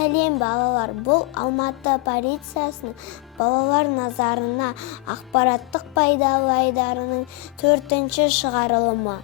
Сәлем балалар, бұл Алматы полициясының балалар назарына ақпараттық пайдалы айдарының 4-ші шығарылымы.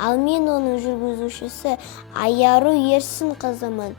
Ал мен оның жүргізушісі Айару Ерсін қызымын.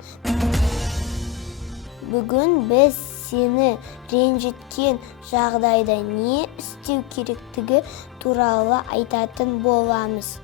Бүгін біз сені ренжіткен жағдайда не істеу керектігі туралы айтатын боламыз.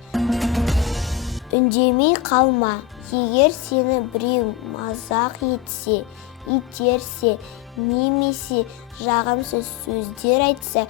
Үндемей қалма. Егер сені біреу мазақ етсе, итерсе, немесе жағымсыз сөздер айтса,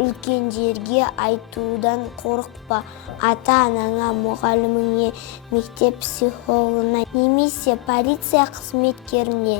үлкендерге айтудан қорықпа. Ата-анаңа, мұғаліміңе, мектеп психологына, немесе полиция қызметкеріне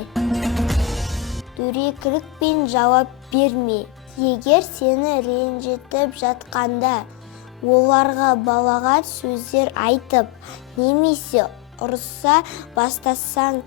дөрекілікпен жауап берме. Егер сені ренжітіп жатқанда, оларға балағат сөздер айтып, немесе ұрса бастасаң,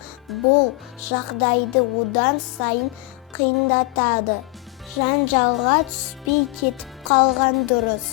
бұл жағдайды одан сайын қиындатады. Жанжалға түспей кетіп қалған дұрыс.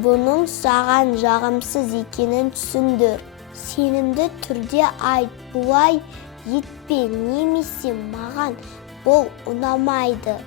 Бұның саған жағымсыз екенін түсіндір. Сенімді түрде айт, бұлай етпе, немесе маған бұл ұнамайды.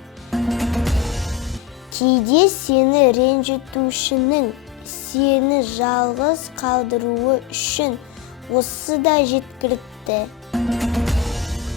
Кейде сені ренжітушінің сені жалғыз қалдыруы үшін осы да жеткілікті.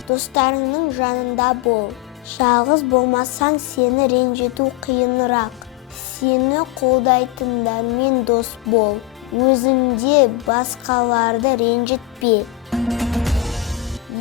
Достарыңның жанында бол. Жалғыз болмасаң сені ренжіту қиынырақ. Сені қолдайтындармен дос бол. Өзіңде басқаларды ренжітпе.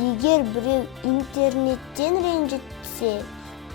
Егер біреу интернеттен ренжітсе,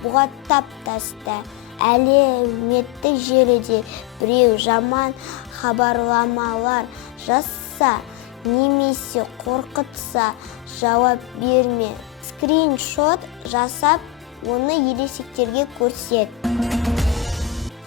бұғаттап таста. Әлеуметтік желіде біреу жаман хабарламалар жазса, немесе қорқытса, жауап берме. Скриншот жасап, оны ересектерге көрсет.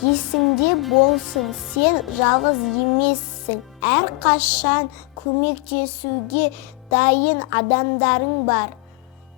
Есіңде болсын, сен жалғыз емессің. Әрқашан көмектесуге дайын адамдарың бар.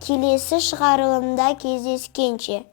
Келесі шығарылымда кездескенше.